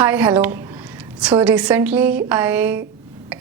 Hi, hello. So recently I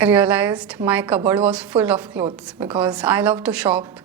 realized my cupboard was full of clothes because I love to shop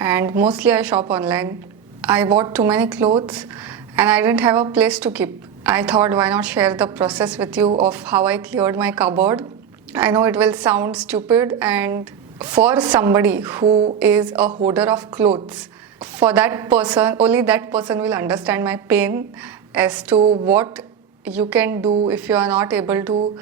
and mostly I shop online. I bought too many clothes and I didn't have a place to keep. I thought, why not share the process with you of how I cleared my cupboard. I know it will sound stupid, and for somebody who is a hoarder of clothes, for that person, only that person will understand my pain as to what you can do if you are not able to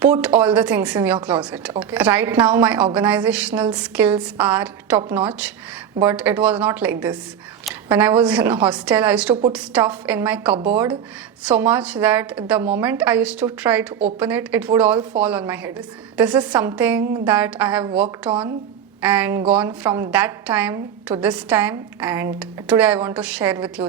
put all the things in your closet. Okay, right now my organizational skills are top notch, but it was not like this. When I was in a hostel, I used to put stuff in my cupboard so much that the moment I used to try to open it, it would all fall on my head. This is something that I have worked on and gone from that time to this time, and today I want to share with you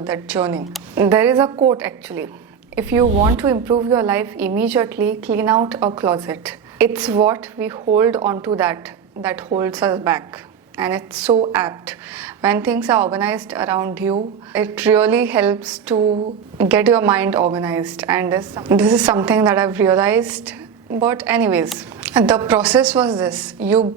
that journey. There is a quote actually: if you want to improve your life immediately, clean out a closet. It's what we hold onto that holds us back. And it's so apt. When things are organized around you, it really helps to get your mind organized. And this is something that I've realized. But anyways, the process was this: you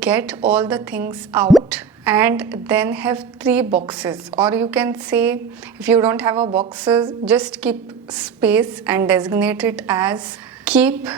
get all the things out and then have 3 boxes, or you can say, if you don't have a boxes, just keep space and designate it as keep,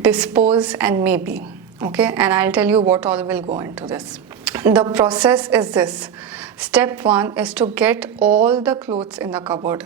dispose and maybe. Okay, and I'll tell you what all will go into this. The process is this: step 1 is to get all the clothes in the cupboard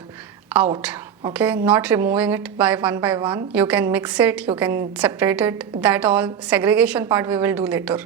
out. Okay, not removing it by one. You can mix it, you can separate it. That all segregation part we will do later.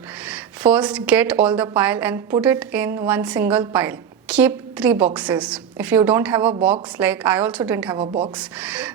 First, get all the pile and put it in one single pile. Keep 3 boxes. If you don't have a box, like I also didn't have a box,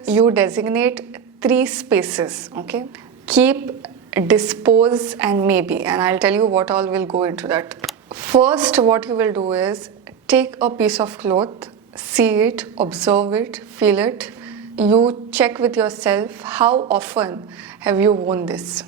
you designate 3 spaces. Okay, keep, dispose and maybe, and I'll tell you what all will go into that. First, what you will do is take a piece of cloth, see it, observe it, feel it. You check with yourself, how often have you worn this?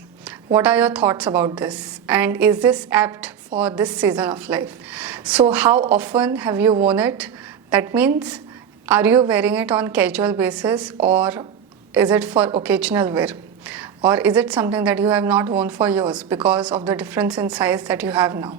What are your thoughts about this? And is this apt for this season of life? So how often have you worn it? That means, are you wearing it on casual basis, or is it for occasional wear? Or is it something that you have not worn for years because of the difference in size that you have now?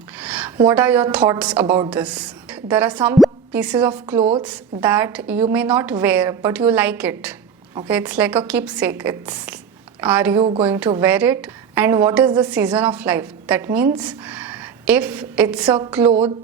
What are your thoughts about this? There are some pieces of clothes that you may not wear, but you like it. Okay, it's like a keepsake. Are you going to wear it? And what is the season of life? That means, if it's a cloth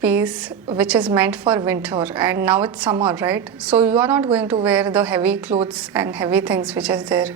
piece which is meant for winter and now it's summer, right? So you are not going to wear the heavy clothes and heavy things which is there.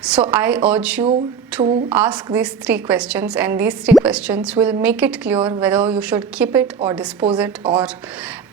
So I urge you to ask these 3 questions, and these 3 questions will make it clear whether you should keep it or dispose it, or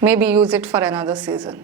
maybe use it for another season.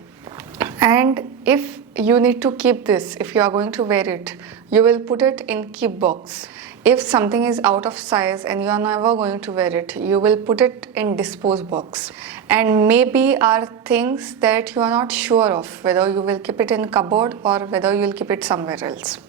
And if you need to keep this, if you are going to wear it, you will put it in keep box. If something is out of size and you are never going to wear it, you will put it in dispose box. And maybe are things that you are not sure of whether you will keep it in cupboard or whether you will keep it somewhere else,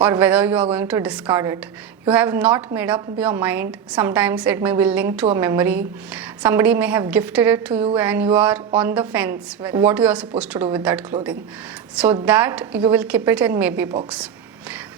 or whether you are going to discard it. You have not made up your mind. Sometimes it may be linked to a memory. Somebody may have gifted it to you and you are on the fence what you are supposed to do with that clothing. So that you will keep it in maybe box.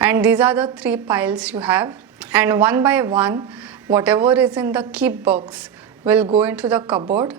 And these are the 3 piles you have, and one by one, whatever is in the keep box will go into the cupboard.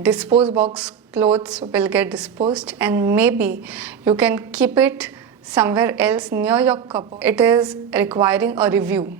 Dispose box clothes will get disposed, and maybe you can keep it somewhere else near your cupboard. It is requiring a review.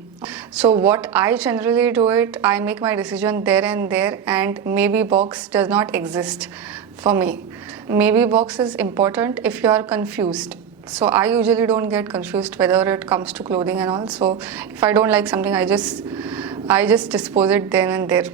So what I generally do it, I make my decision there and there, and maybe box does not exist for me. Maybe box is important if you are confused. So I usually don't get confused whether it comes to clothing and all. So if I don't like something, I just dispose it then and there.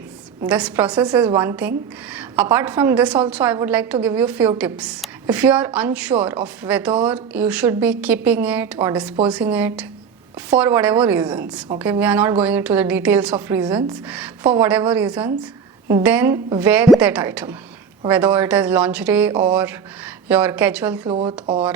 This process is one thing. Apart from this also, I would like to give you a few tips. If you are unsure of whether you should be keeping it or disposing it, for whatever reasons, okay, we are not going into the details of reasons, for whatever reasons, then wear that item, whether it is lingerie or your casual cloth or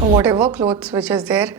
whatever clothes which is there.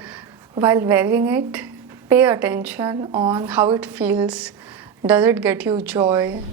While wearing it, pay attention on how it feels. Does it get you joy?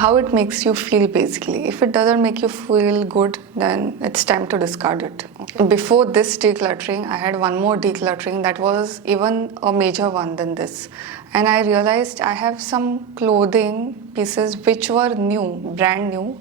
how it makes you feel basically. If it doesn't make you feel good, then it's time to discard it. Okay. Before this decluttering, I had one more decluttering that was even a major one than this. And I realized I have some clothing pieces which were new, brand new,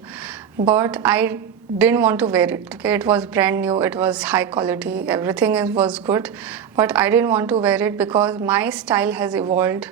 but I didn't want to wear it. Okay, it was brand new, it was high quality, everything was good, but I didn't want to wear it because my style has evolved,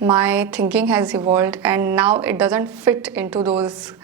my thinking has evolved, and now it doesn't fit into those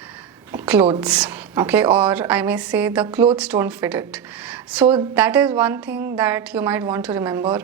clothes. Okay, or I may say the clothes don't fit it. So that is one thing that you might want to remember.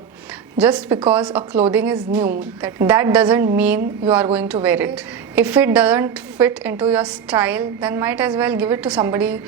Just because a clothing is new, that doesn't mean you are going to wear it. If it doesn't fit into your style, then might as well give it to somebody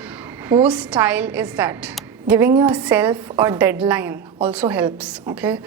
whose style is that. Giving yourself a deadline also helps. Okay,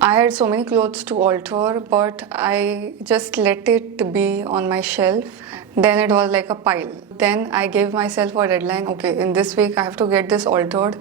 I had so many clothes to alter, but I just let it be on my shelf. Then it was like a pile. Then I gave myself a deadline. Okay, in this week I have to get this altered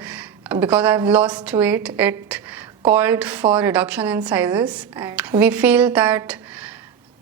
because I've lost weight. It called for reduction in sizes, and we feel that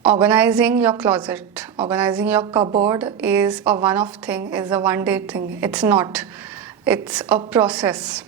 organizing your closet, organizing your cupboard is a one-off thing, is a one-day thing. It's not. It's a process.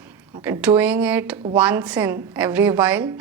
Doing it once in every while,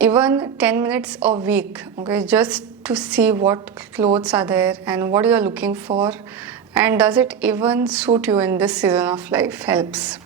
even 10 minutes a week, okay, just to see what clothes are there and what you're looking for, and does it even suit you in this season of life, helps.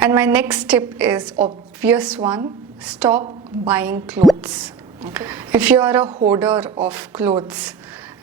And my next tip is obvious one: stop buying clothes. Okay. If you are a hoarder of clothes,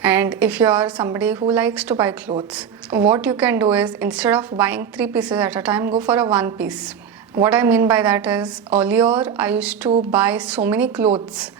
and if you are somebody who likes to buy clothes, what you can do is, instead of buying 3 pieces at a time, go for a 1 piece. What I mean by that is, earlier I used to buy so many clothes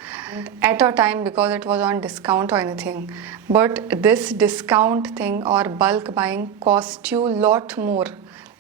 at a time because it was on discount or anything. But this discount thing or bulk buying cost you a lot more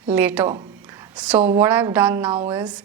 later. So what I've done now is,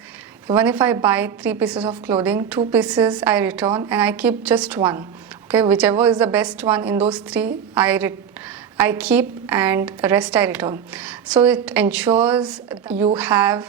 even if I buy 3 pieces of clothing, 2 pieces I return and I keep just one. Okay, whichever is the best one in those 3, I keep, and the rest I return. So it ensures you have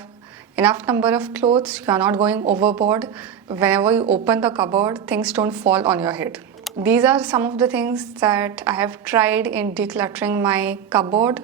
enough number of clothes, you are not going overboard. Whenever you open the cupboard, things don't fall on your head. These are some of the things that I have tried in decluttering my cupboard.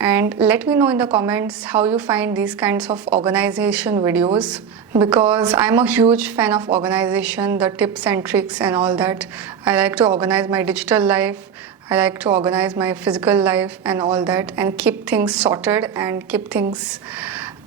And let me know in the comments how you find these kinds of organization videos, because I'm a huge fan of organization, the tips and tricks and all that. I like to organize my digital life, I like to organize my physical life and all that, and keep things sorted and keep things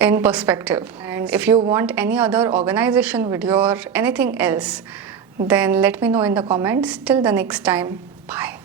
in perspective. And if you want any other organization video or anything else, then let me know in the comments. Till the next time, bye.